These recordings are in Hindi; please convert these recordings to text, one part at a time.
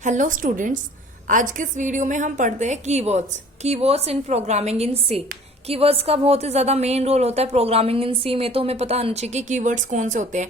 Hello students. आज के इस वीडियो में हम पढ़ते हैं keywords in programming in C. Keywords का बहुत ही ज्यादा मेन रोल होता है प्रोग्रामिंग इन सी में, तो हमें पता होना चाहिए कि कीवर्ड्स कौन से होते हैं।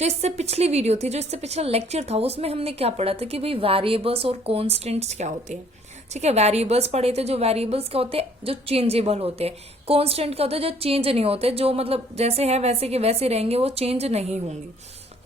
जो इससे पिछली वीडियो थी, जो इससे पिछला लेक्चर था, उसमें हमने क्या पढ़ा था कि भाई वेरिएबल्स और कॉन्स्टेंट्स क्या होते हैं। ठीक है, वेरिएबल्स पढ़े थे। जो वेरिएबल्स क्या होते हैं, जो चेंजेबल होते हैं। कॉन्स्टेंट क्या होते हैं, जो चेंज नहीं होते, जो मतलब जैसे है वैसे के वैसे रहेंगे, वो चेंज नहीं होंगे।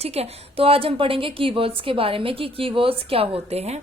ठीक है, तो आज हम पढ़ेंगे कीवर्ड्स के बारे में कि कीवर्ड्स क्या होते हैं।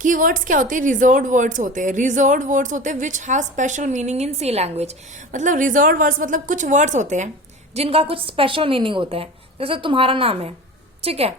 कीवर्ड्स क्या होते हैं, रिजर्व्ड वर्ड्स होते हैं। रिजर्व्ड वर्ड्स होते हैं which have special meaning in C language. मतलब रिजर्व्ड वर्ड्स मतलब कुछ वर्ड्स होते हैं जिनका कुछ स्पेशल मीनिंग होता है। जैसे तुम्हारा नाम है, ठीक है,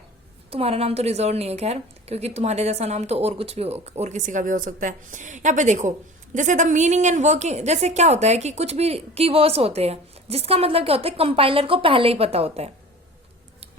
तुम्हारा नाम तो रिजर्व नहीं है खैर, क्योंकि तुम्हारे जैसा नाम तो और कुछ भी और किसी का भी हो सकता है। यहाँ पे देखो, जैसे द मीनिंग एंड वर्किंग, जैसे क्या होता है कि कुछ भी कीवर्ड्स होते हैं जिसका मतलब क्या होता है, कंपाइलर को पहले ही पता होता है।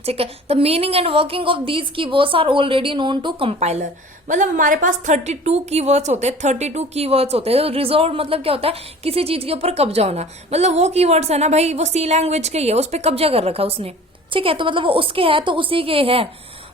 ठीक है, the meaning and working of these keywords are already known to compiler. मतलब हमारे पास 32 कीवर्ड्स होते हैं। 32 कीवर्ड्स होते हैं। रिजर्व मतलब क्या होता है, किसी चीज के ऊपर कब्जा होना। मतलब वो कीवर्ड्स है ना भाई, वो सी लैंग्वेज के ही है, उस पर कब्जा कर रखा उसने। ठीक है, तो मतलब वो उसके है तो उसी के है।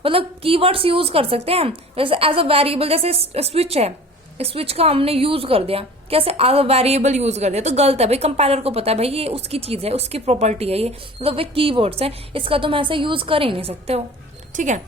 मतलब कीवर्ड्स यूज कर सकते हैं हम, जैसे एज अ वेरिएबल, जैसे स्विच है, स्विच का हमने यूज कर दिया, कैसे एज अ वेरिएबल यूज कर दिया, तो गलत है भाई। कंपाइलर को पता है भाई ये उसकी चीज है, उसकी प्रॉपर्टी है, ये मतलब वे कीवर्ड्स हैं, इसका तुम ऐसे यूज कर ही नहीं सकते हो। ठीक है,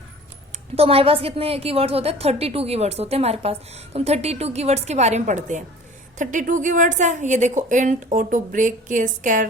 तो हमारे पास कितने कीवर्ड्स होते हैं, 32 कीवर्ड्स होते हैं हमारे पास। तो हम 32 कीवर्ड्स के बारे में पढ़ते हैं। 32 कीवर्ड्स है, ये देखो, int, auto, break, case, char,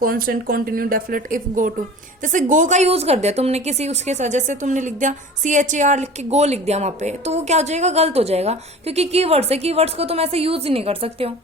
constant, continue, definite, if, go to. जैसे गो का यूज कर दिया तुमने किसी उसके साथ, जैसे तुमने लिख दिया CHAR लिख के गो लिख दिया वहां पे, तो वो क्या हो जाएगा, गलत हो जाएगा, क्योंकि कीवर्ड्स है, कीवर्ड्स को तुम ऐसे यूज ही नहीं कर सकते हो।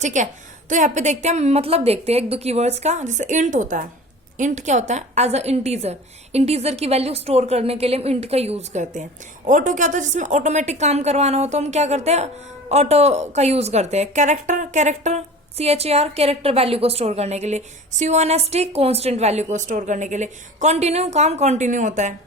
ठीक है, तो यहाँ पे देखते हैं, मतलब देखते हैं एक दो कीवर्ड्स का। जैसे इंट होता है, इंट क्या होता है, एज अ इंटीजर, इंटीजर की वैल्यू स्टोर करने के लिए हम इंट का यूज करते हैं। ऑटो क्या होता है, जिसमें ऑटोमेटिक काम करवाना हो तो हम क्या करते हैं, ऑटो का यूज करते हैं। कैरेक्टर CHAR कैरेक्टर वैल्यू को स्टोर करने के लिए। CONST कॉन्स्टेंट वैल्यू को स्टोर करने के लिए। कंटिन्यू काम कंटिन्यू होता है।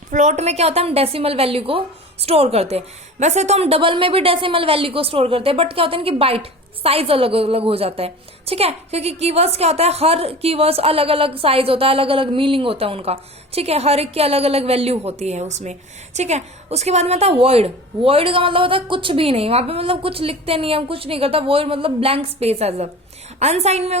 फ्लोट में क्या होता है, हम डेसिमल वैल्यू को स्टोर करते हैं। वैसे तो हम डबल में भी डेसिमल वैल्यू को स्टोर करते हैं, बट क्या होता है कि बाइट साइज अलग अलग हो जाता है। ठीक है, क्योंकि कीवर्ड्स क्या होता है, हर कीवर्ड्स अलग अलग साइज होता है, अलग अलग मीनिंग होता है उनका। ठीक है, हर एक की अलग अलग वैल्यू होती है उसमें। ठीक है, उसके बाद में आता है वॉइड। वॉइड का मतलब होता है कुछ भी नहीं, वहां पे मतलब कुछ लिखते नहीं, हम कुछ नहीं करता। वॉइड मतलब ब्लैंक स्पेस है। जब अनसाइन में क्या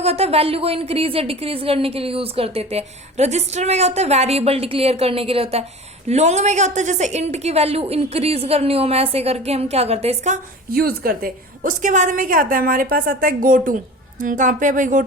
होता है, वैल्यू को इंक्रीज या डिक्रीज करने के लिए यूज करते थे। रजिस्टर में क्या होता है, वेरिएबल डिक्लेयर करने के लिए होता है। लॉन्ग में क्या होता है, जैसे इंट की वैल्यू इंक्रीज करनी हो, मैं ऐसे करके हम क्या करते हैं, इसका यूज करते हैं। उसके बाद में क्या आता है, हमारे पास आता है गो टू। कहाँ पे है भाई, गो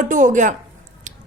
टू हो गया,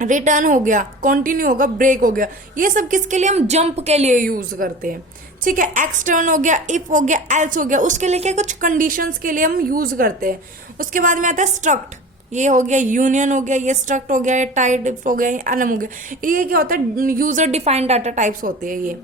रिटर्न हो गया, कंटिन्यू होगा, ब्रेक हो गया। ये सब किसके लिए, हम जंप के लिए यूज करते हैं। ठीक है, एक्सटर्न हो गया, इफ हो गया, एल्स हो गया, उसके लिए क्या, कुछ कंडीशंस के लिए हम यूज करते हैं। उसके बाद में आता है स्ट्रक्ट। ये हो गया, यूनियन हो गया, ये स्ट्रक्ट हो गया, ये टाइड इफ हो गया, ये एनम हो गया। ये क्या होता है, यूजर डिफाइंड डाटा टाइप्स होते हैं ये।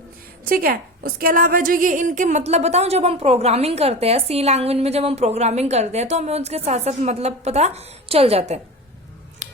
ठीक है, उसके अलावा जो ये इनके मतलब बताऊं, जब हम प्रोग्रामिंग करते हैं सी लैंग्वेज में, जब हम प्रोग्रामिंग करते हैं तो हमें उसके साथ साथ मतलब पता चल जाता है,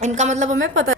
इनका मतलब हमें पता।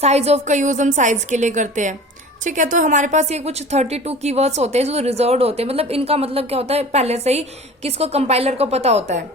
साइज ऑफ का यूज हम साइज के लिए करते हैं। ठीक है, तो हमारे पास ये कुछ 32 कीवर्ड्स होते हैं जो रिजर्व्ड होते हैं। मतलब इनका मतलब क्या होता है, पहले से ही किसको, कंपाइलर को पता होता है।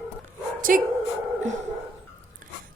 ठीक,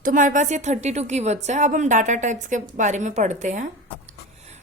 तो हमारे पास ये 32 कीवर्ड्स है। अब हम डाटा टाइप्स के बारे में पढ़ते हैं।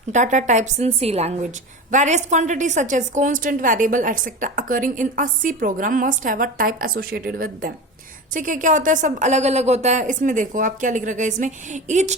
Data types in C language. Various quantities such as constant, variable, etc. occurring in a C program must have a type associated with them. ठीक है, क्या होता है, सब अलग अलग होता है। इसमें देखो आप क्या लिख रखा है इसमें, each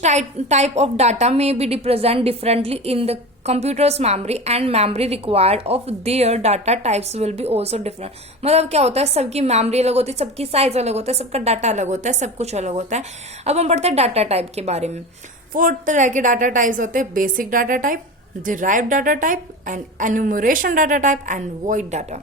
type of data may be represented differently in the computer's memory and memory required of their data types will be also different. मतलब क्या होता है, सबकी मेमोरी अलग होती है, सबकी साइज अलग होता है, सबका डाटा अलग होता है, सब कुछ अलग होता है। अब हम पढ़ते हैं डाटा टाइप के बारे में। 4 तरह के डाटा टाइप्स होते हैं, basic data type, derived data type, and enumeration data type, and void data.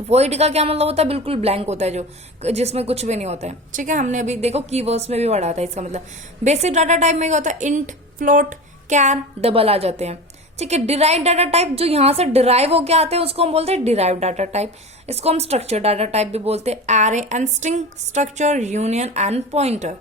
Void का क्या मतलब होता है, बिल्कुल ब्लैंक होता है, जो जिसमें कुछ भी नहीं होता है। ठीक है, हमने अभी देखो कीवर्ड्स में भी पढ़ा था इसका मतलब। बेसिक डाटा टाइप में क्या होता है, इंट, फ्लोट, कैर, डबल आ जाते हैं। ठीक है, डिराइव डाटा टाइप, जो यहाँ से डिराइव होके आते हैं उसको हम बोलते हैं डिराइव डाटा टाइप। इसको हम स्ट्रक्चर डाटा टाइप भी बोलते हैं, array and string, structure, union and pointer.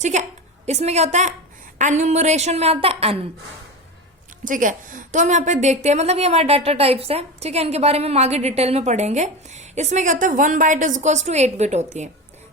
ठीक है, इसमें क्या होता है, एन्यूमरेशन में आता है एनम। ठीक है, तो हम यहाँ पे देखते हैं, मतलब ये हमारे डाटा टाइप्स है। ठीक है, इनके बारे में हम आगे डिटेल में पढ़ेंगे। इसमें क्या होता है, 1 byte is equal to 8 bit होती है।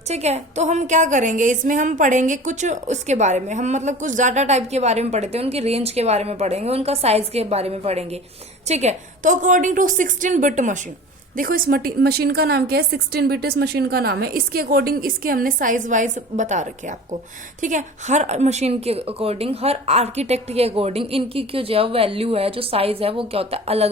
ठीक है, तो हम क्या करेंगे इसमें, हम पढ़ेंगे कुछ उसके बारे में, हम मतलब कुछ डाटा टाइप के बारे में पढ़ते हैं, उनकी रेंज के बारे में पढ़ेंगे, उनका साइज के बारे में पढ़ेंगे। ठीक है, तो अकॉर्डिंग टू 16 बिट मशीन, देखो इस मशीन का नाम क्या है, 16 बिट इस मशीन का नाम है। इसके अकॉर्डिंग इसके हमने साइज वाइज बता रखे आपको। ठीक है, हर मशीन के अकॉर्डिंग, हर आर्किटेक्ट के अकॉर्डिंग इनकी जो वैल्यू है, जो साइज है, वो क्या होता है, अलग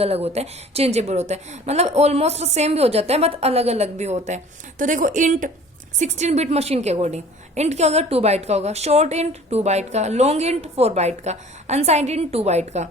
अलग होता है, चेंजेबल होता है, मतलब ऑलमोस्ट सेम भी हो जाता है बट अलग अलग भी होता है। तो देखो इंट 16 बिट मशीन के अकॉर्डिंग इंट क्या होगा, 2 बाइट का होगा, शॉर्ट इंट 2 बाइट का, लॉन्ग इंट 4 बाइट का, अनसाइंड इंट 2 बाइट का,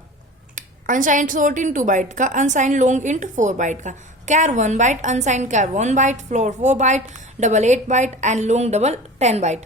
अनसाइंड शॉर्ट इंट 2 बाइट का, अनसाइंड लॉन्ग इंट 4 बाइट का, char 1 byte, unsigned char 1 byte, float 4 byte, double 8 byte and long double 10 byte.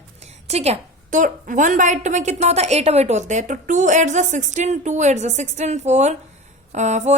ठीक है, तो 1 बाइट में कितना होता है, 8 बाइट होते हैं, तो 2 8 16, 2 8 16, 4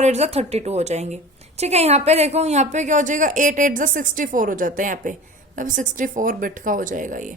8 32 हो जाएंगे। ठीक है, यहाँ पे देखो, यहाँ पे क्या हो जाएगा, 8 8 64 हो जाता है, यहाँ पे मतलब 64 बिट का हो जाएगा ये।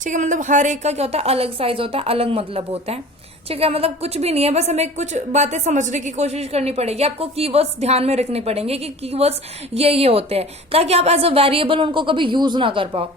ठीक है, मतलब हर एक का क्या होता है, अलग साइज होता है, अलग मतलब होता है। ठीक है, मतलब कुछ भी नहीं है, बस हमें कुछ बातें समझने की कोशिश करनी पड़ेगी, आपको कीवर्ड्स ध्यान में रखने पड़ेंगे कि कीवर्ड्स ये होते हैं, ताकि आप एज अ वेरिएबल उनको कभी यूज ना कर पाओ।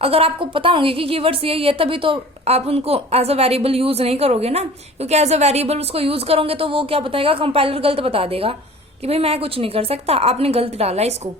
अगर आपको पता होंगे कि कीवर्ड्स ये तभी तो आप उनको एज अ वेरिएबल यूज नहीं करोगे ना, क्योंकि एज अ वेरिएबल उसको यूज करोगे तो वो क्या बताएगा, कंपाइलर गलत बता देगा कि भाई मैं कुछ नहीं कर सकता, आपने गलत डाला इसको।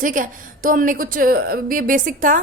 ठीक है, तो हमने कुछ ये बेसिक था,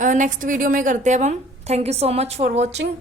नेक्स्ट वीडियो में करते हैं अब हम। Thank you so much for watching.